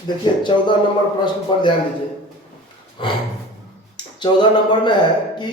देखिए 14 नंबर प्रश्न पर ध्यान दीजिए। 14 नंबर में है कि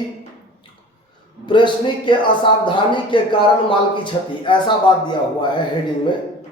प्रेषणी के असावधानी के कारण माल की क्षति, ऐसा बात दिया हुआ है हेडिंग में,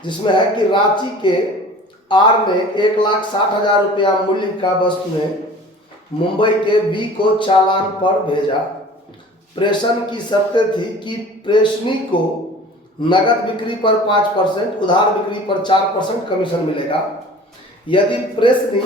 जिसमें है कि रांची के आर ने 1,60,000 रुपया मूल्य का वस्तुएं मुंबई के बी को चालान पर भेजा। प्रेषण की शर्तें थी कि प्रेषणी को नगद बिक्री पर 5%, उधार बिक्री पर 4% कमीशन मिलेगा। यदि प्रेषणी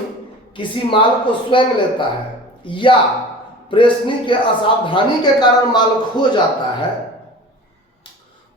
किसी माल को स्वयं लेता है या प्रेषणी के असावधानी के कारण माल खो जाता है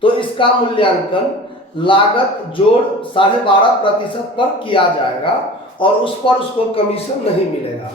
तो इसका मूल्यांकन लागत जोड़ 12.5% पर किया जाएगा और उस पर उसको कमीशन नहीं मिलेगा।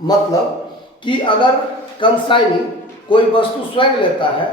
मतलब कि अगर कंसाइनी कोई वस्तु स्वयं लेता है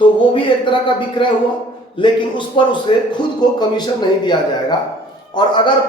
तो वो भी एक तरह का विक्रय हुआ, लेकिन उस पर उसे खुद को कमीशन नहीं दिया जाएगा। और अगर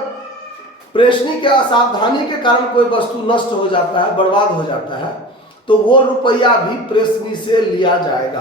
प्रेषणी के असावधानी के कारण कोई वस्तु नष्ट हो जाता है, बर्बाद हो जाता है, तो वो रुपया भी प्रेषणी से लिया जाएगा,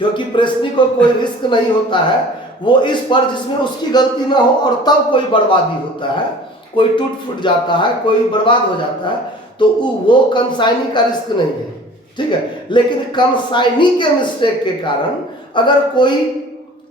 क्योंकि प्रेषणी को कोई रिस्क नहीं होता है। वो इस पर जिसमें उसकी गलती ना हो और तब कोई बर्बादी होता है, कोई टूट फूट जाता है, कोई बर्बाद हो जाता है, तो वो कंसाइनी का रिस्क नहीं है, ठीक है। लेकिन कंसाइनी के मिस्टेक के कारण अगर कोई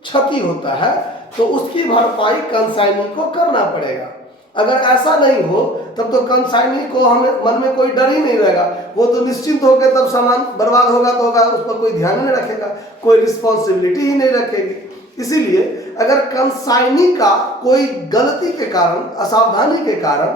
क्षति होता है तो उसकी भरपाई कंसाइनी को करना पड़ेगा। अगर ऐसा नहीं हो तब तो कंसाइनी को हमें मन में कोई डर ही नहीं रहेगा, वो तो निश्चिंत होकर तब सामान बर्बाद होगा तो होगा, उस पर कोई ध्यान नहीं रखेगा, कोई रिस्पॉन्सिबिलिटी ही नहीं रखेगी। इसीलिए अगर कंसाइनी का कोई गलती के कारण, असावधानी के कारण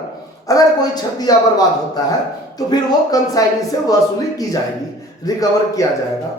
अगर कोई क्षति या बर्बाद होता है तो फिर वो कंसाइनी से वसूली की जाएगी, रिकवर किया जाएगा।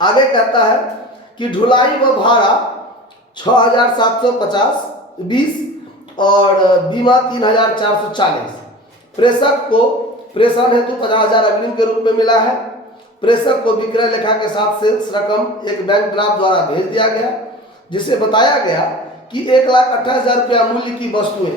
आगे कहता है कि ढुलाई व भाड़ा 6,750 और बीमा 3,440। प्रेषक को प्रेषण हेतु 50,000 अग्रिम के रूप में मिला है। प्रेषक को विक्रय लेखा के साथ सेल्स रकम एक बैंक ड्राफ्ट द्वारा भेज दिया गया, जिसे बताया गया कि 1,28,000 रुपया मूल्य की वस्तुएं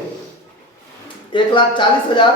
1,40,000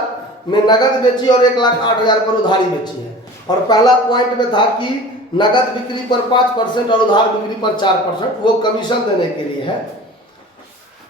में नगद बेची और 1,08,000 पर उधारी बेची है। और पहला पॉइंट में था कि नगद बिक्री पर 5% और उधार बिक्री पर 4% वो कमीशन देने के लिए है,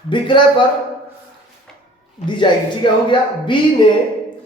विक्रय पर दी जाएगी, ठीक है, हो गया। बी ने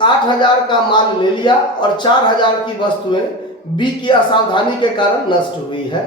8,000 का माल ले लिया और 4,000 की वस्तुएं बी की असावधानी के कारण नष्ट हुई है।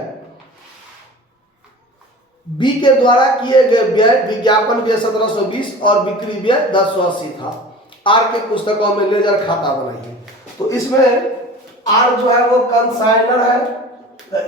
बी के द्वारा किए गए व्यय, विज्ञापन व्यय 1,720 और बिक्री व्यय 1080 था। आर के पुस्तकों में लेजर खाता बनाइए। तो इसमें आर जो है वो कंसाइनर है।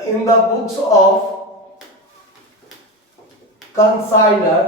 In the books of consignor,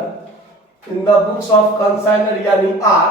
in the books of consignor यानी आर,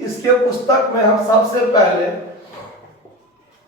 इसके पुस्तक में हम सबसे पहले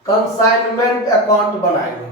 कंसाइनमेंट अकाउंट बनाएंगे।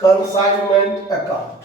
Consignment account,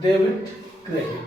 debit credit.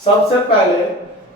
सबसे पहले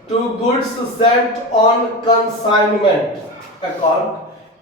to goods sent on consignment account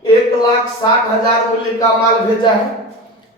1,60,000 मूल्य का माल भेजा है।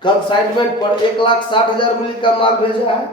कंसाइनमेंट पर 1,60,000 मूल्य का माल भेजा है,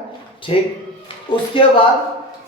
ठीक। उसके बाद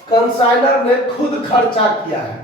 कंसाइनर ने खुद खर्चा किया है,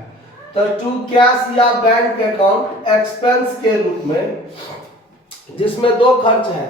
तो टू कैश या बैंक अकाउंट एक्सपेंस के रूप में, जिसमें दो खर्च है,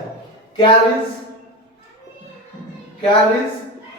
कैरिज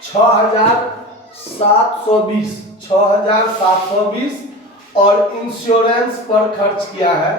6,720 और इंश्योरेंस पर खर्च किया है,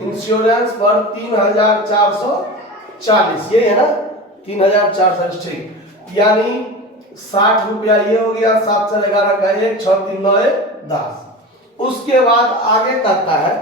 इंश्योरेंस पर 3,440, ये है ना 3,440, ठीक। यानी 60 रुपया ये हो गया, 7 से 11 का 1, 6 3 9 10। उसके बाद आगे कहता है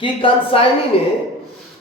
कि कंसाइनी ने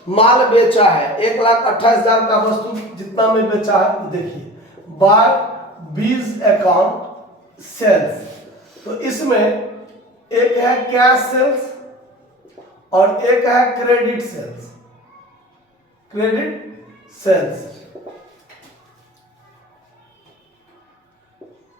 माल बेचा है 1,28,000 का वस्तु जितना में बेचा है, देखिए बाय बीज अकाउंट सेल्स। तो इसमें एक है कैश सेल्स और एक है credit sales. Credit sales,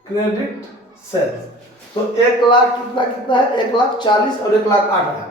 credit sales. तो 1,00,000 कितना कितना है, 1,40,000 और 1,08,000।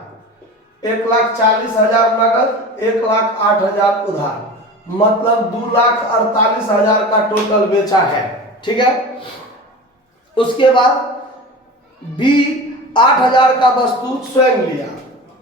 1,40,000 नगद, 1,08,000 उधार, मतलब 2,48,000 का टोटल बेचा है, ठीक है। उसके बाद बी 8,000 का वस्तु स्वयं लिया,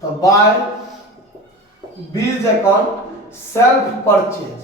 तो बाय बीज अकाउंट सेल्फ परचेज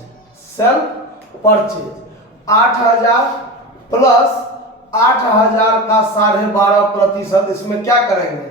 8,000 प्लस 8,000 का 12.5% इसमें क्या करेंगे,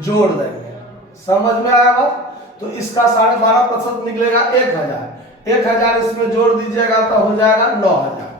जोड़ देंगे। समझ में आया बात? तो इसका 12.5% निकलेगा 1,000 इसमें जोड़ दीजिएगा तो हो जाएगा 9,000।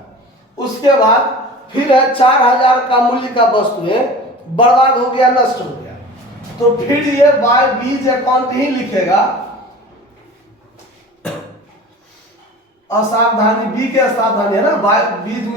उसके बाद फिर है 4,000 का मूल्य का वस्तुएं बर्बाद हो गया, नष्ट हो गया, तो फिर ये बाय बीज अकाउंट ही लिखेगा। असावधानी, बी के असावधानी है ना, बाय बीज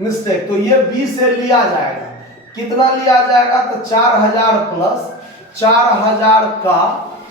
मिस्टेक, तो ये बी से लिया जाएगा। कितना लिया जाएगा, तो 4,000 प्लस 4,000 का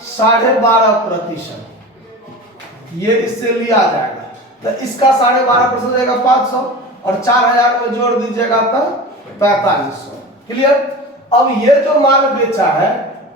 12.5%, ये इससे लिया जाएगा। तो इसका 12.5% हो जाएगा 500 और 4,000 में जोड़ दीजिएगा तो 4,500। क्लियर? अब ये जो माल बेचा है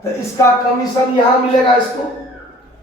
तो इसका कमीशन यहां मिलेगा इसको।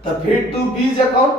तो फिर टू बीज अकाउंट,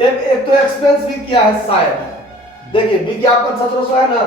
एक तो एक्सपेंस भी किया है शायद, देखिए विज्ञापन 1700 है ना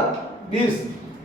20,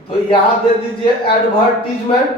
तो यहां दे दीजिए एडवर्टीजमेंट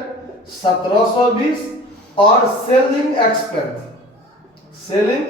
1720 और सेलिंग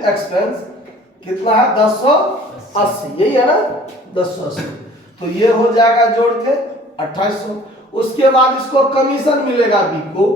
एक्सपेंस कितना है 1080, यही है ना 1080, तो ये हो जाएगा जोड़ के 2800। उसके बाद इसको कमीशन मिलेगा बी को,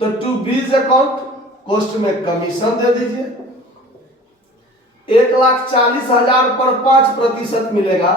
तो टू बीज अकाउंट कॉस्ट में कमीशन दे दीजिए। 1,40,000 पर 5% मिलेगा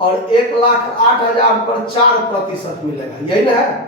और 1,08,000 पर 4% मिलेगा, यही ना है।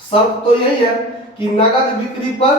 शर्त तो यही है कि नगद बिक्री पर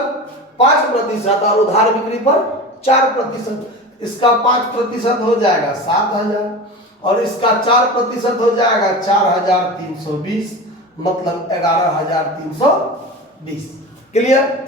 5% और उधार बिक्री पर 4%। इसका 5% हो जाएगा 7,000 और इसका 4% हो जाएगा 4,320, मतलब 11,320। क्लियर?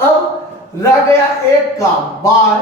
अब रह गया एक काम, बाय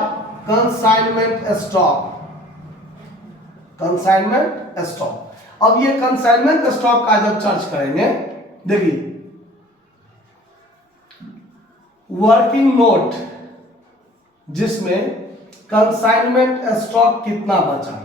कंसाइनमेंट स्टॉक। अब ये कंसाइनमेंट स्टॉक का जब चर्च करेंगे, देखिए वर्किंग नोट जिसमें कंसाइनमेंट स्टॉक कितना बचा,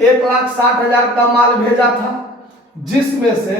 1,60,000 का माल भेजा था, जिसमें से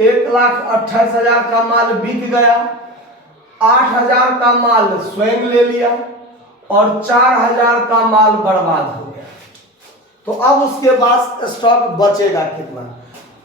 1,28,000 का माल बिक गया, 8,000 का माल स्वयं ले लिया और 4,000 का माल बर्बाद हो गया। तो अब उसके बाद स्टॉक बचेगा कितना,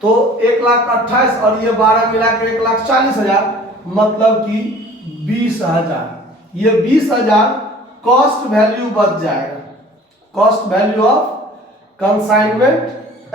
तो 1,28,000 और ये 12 मिला के 1,40,000, मतलब कि 20,000। ये 20,000 कॉस्ट वैल्यू बच जाएगा, cost value of consignment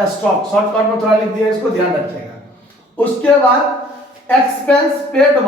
stock. Shortcut में थोड़ा लिख दिया, इसको ध्यान रखिएगा। उसके बाद एक्सपेंस पेड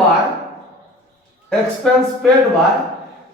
बाय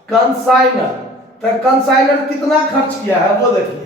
कंसाइनर, तो कंसाइनर कितना खर्च किया है वो देखिए,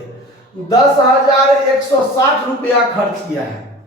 10,160 रुपया खर्च किया है,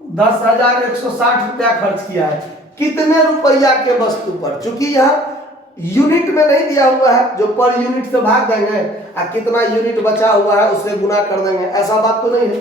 10,160 रुपया खर्च किया है। कितने रुपया के वस्तु पर, चूंकि यहाँ यूनिट में नहीं दिया हुआ है, जो पर यूनिट से भाग देंगे और कितना यूनिट बचा हुआ है उससे गुना कर देंगे, ऐसा बात तो नहीं है।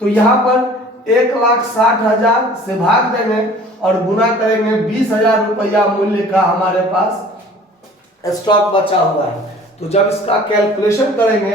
तो यहाँ पर 1,60,000 से भाग देंगे और गुना करेंगे 20,000 रुपया मूल्य का हमारे पास स्टॉक बचा हुआ है। तो जब इसका कैलकुलेशन करेंगे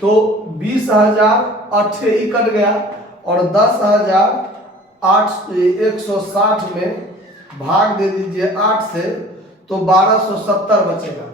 तो 20,000 8 से ही कट गया और 10,160 में भाग दे दीजिए 8 से, तो 1,270 बचेगा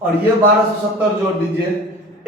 और ये 1,270 जोड़ दीजिए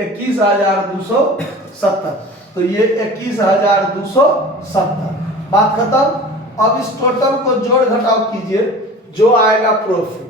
21,270, तो ये 21,270। बात खत्म। अब इस टोटल को जोड़ घटाव कीजिए, जो आएगा प्रॉफिट,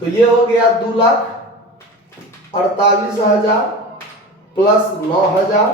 तो ये हो गया 2,48,000 प्लस 9,000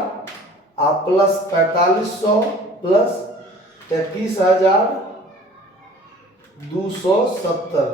प्लस 4,500 प्लस 21,270,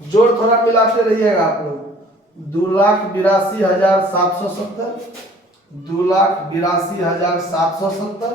जोड़ थोड़ा मिलाते रहिएगा आप लोग। 2,82,770, 2,82,770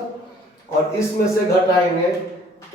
और इसमें से घटाएंगे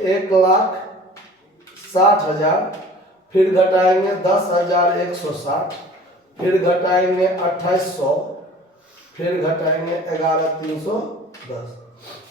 1,60,000, फिर घटाएंगे 10,160, फिर घटाएंगे 2,800, फिर घटाएंगे 11,310,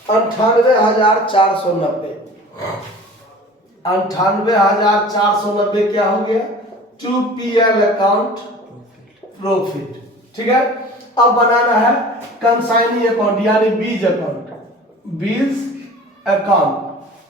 98,490। 98,490 क्या हो गया, 2PL अकाउंट प्रॉफिट। ठीक है, अब बनाना है कंसाइनी अकाउंट यानी बीज अकाउंट।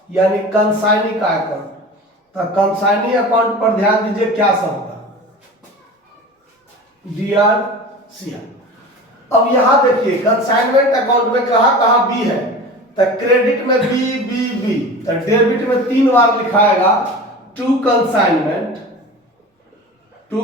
यानी कंसाइनी का अकाउंट। तो कंसाइनी अकाउंट पर ध्यान दीजिए क्या सब होगा, DRCR। अब यहां देखिए कंसाइनमेंट अकाउंट में कहां कहां बी है, तो क्रेडिट में बी बी बी, तो डेबिट में 3 बार लिखाएगा टू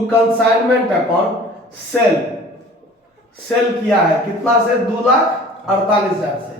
कंसाइनमेंट अकाउंट सेल किया है कितना से 2,48,000 से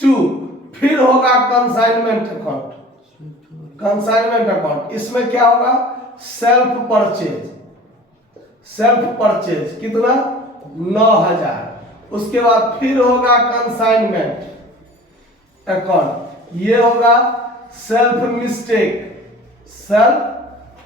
टू, फिर होगा कंसाइनमेंट अकाउंट, इसमें क्या होगा सेल्फ परचेज कितना 9,000। उसके बाद फिर होगा कंसाइनमेंट अकाउंट, ये होगा सेल्फ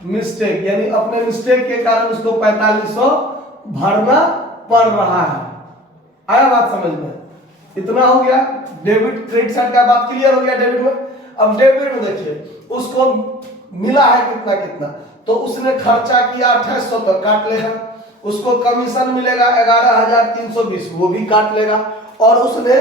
मिस्टेक यानी अपने मिस्टेक के कारण उसको 4500 भरना पड़ रहा है। आया बात समझ में, इतना हो गया डेबिट क्रेडिट साइड का बात क्लियर हो गया डेबिट में। अब डेबिट में देखिए उसको मिला है कितना, तो उसने खर्चा किया 2800 तो काट लेगा, उसको कमीशन मिलेगा 11,320 वो भी काट लेगा, और उसने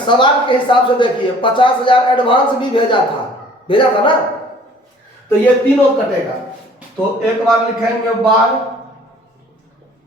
सवाल के हिसाब से देखिए 50,000 एडवांस भी भेजा था ना, तो ये तीनों कटेगा। तो एक बार लिखेंगे बाय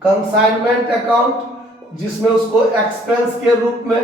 कंसाइनमेंट अकाउंट जिसमें उसको एक्सपेंस के रूप में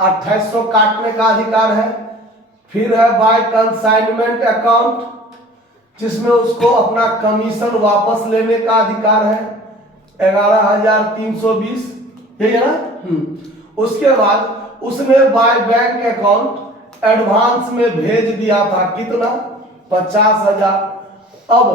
2800 काटने का अधिकार है, फिर है बाय कंसाइनमेंट अकाउंट जिसमें उसको अपना कमीशन वापस लेने का अधिकार है 11,320, यही है ना। उसके बाद उसने बाय बैंक अकाउंट एडवांस में भेज दिया था कितना 50,000, अब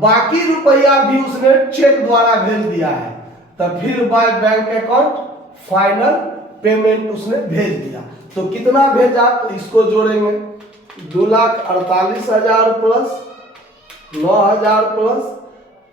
बाकी रुपया भी उसने चेक द्वारा भेज दिया है, तो फिर by bank account final payment उसने भेज दिया। तो कितना भेजा, तो इसको जोड़ेंगे 2,48,000 प्लस 9,000 प्लस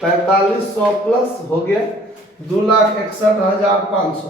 4,500 प्लस हो गया 2,61,500,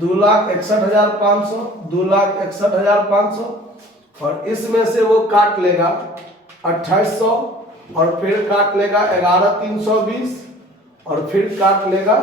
2,61,500, 2,61,500, और इसमें से वो काट लेगा 2,800 और फिर काट लेगा 11,320 और फिर काट लेगा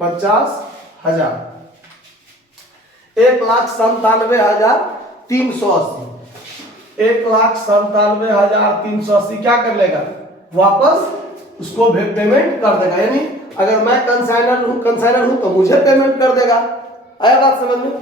50,000, 1,97,380, 1,97,380 क्या कर लेगा वापस उसको पेमेंट कर देगा। यानी अगर मैं कंसाइनर हूं तो मुझे पेमेंट कर देगा। आया बात समझ में,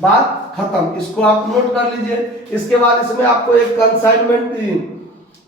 बात खत्म। इसको आप नोट कर लीजिए। इसके बाद इसमें आपको एक consignment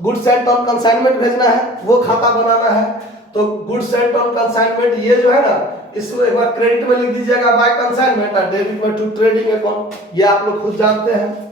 goods and on consignment भेजना है, वो खाता बनाना है। तो गुड्स एंड ऑन कंसाइनमेंट ये जो है ना, इसको एक बार क्रेडिट में लिख दीजिएगा बाय कंसाइनमेंट और डेबिट में टू ट्रेडिंग अकाउंट, ये आप लोग खुद जानते हैं।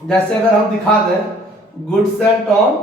जैसे अगर हम दिखा दें goods and on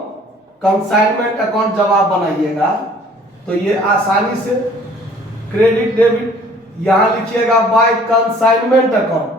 consignment account जब आप बनाइएगा तो ये आसानी से क्रेडिट डेबिट यहां लिखिएगा by consignment account,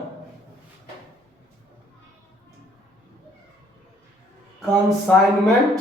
consignment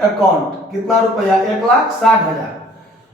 account कितना रुपया 1,60,000,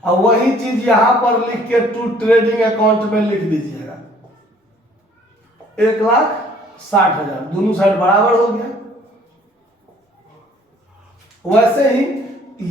और वही चीज यहां पर लिख के टू ट्रेडिंग अकाउंट में लिख दीजिएगा 1,60,000, दोनों साइड बराबर हो गया। वैसे ही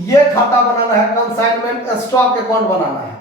ये खाता बनाना है कंसाइनमेंट स्टॉक अकाउंट बनाना है,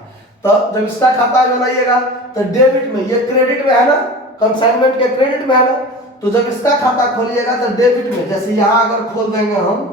तो जब इसका खाता बनाइएगा तो डेबिट में, ये क्रेडिट में है ना, कंसाइनमेंट के क्रेडिट में है ना, तो जब इसका खाता खोलिएगा तो डेबिट में, जैसे यहां अगर खोल देंगे हम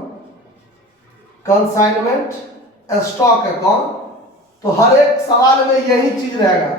कंसाइनमेंट स्टॉक अकाउंट, तो हर एक सवाल में यही चीज रहेगा।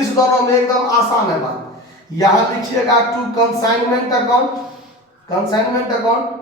इस दोनों में एकदम आसान है बात। यहां लिखिएगा to consignment account, consignment account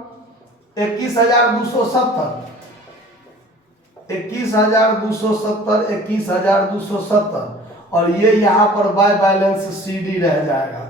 21,270, 21,270, 21,270, और ये यहाँ पर बाय बैलेंस CD रह जाएगा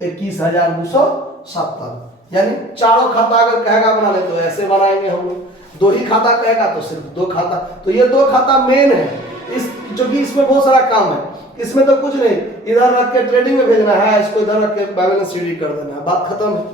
21,270। यानी चारों खाता अगर कहेगा बना ले तो ऐसे बनाएंगे हम लोग, दो ही खाता कहेगा तो सिर्फ दो खाता। तो ये दो खाता मेन है, इस जो कि इसमें बहुत सारा काम है, इसमें तो कुछ नहीं, इधर रख के ट्रेडिंग में भेजना है, इसको इधर रख के बैलेंस CD कर देना है, बात खत्म है।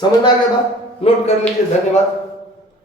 समझना क्या बात, नोट कर लीजिए। धन्यवाद।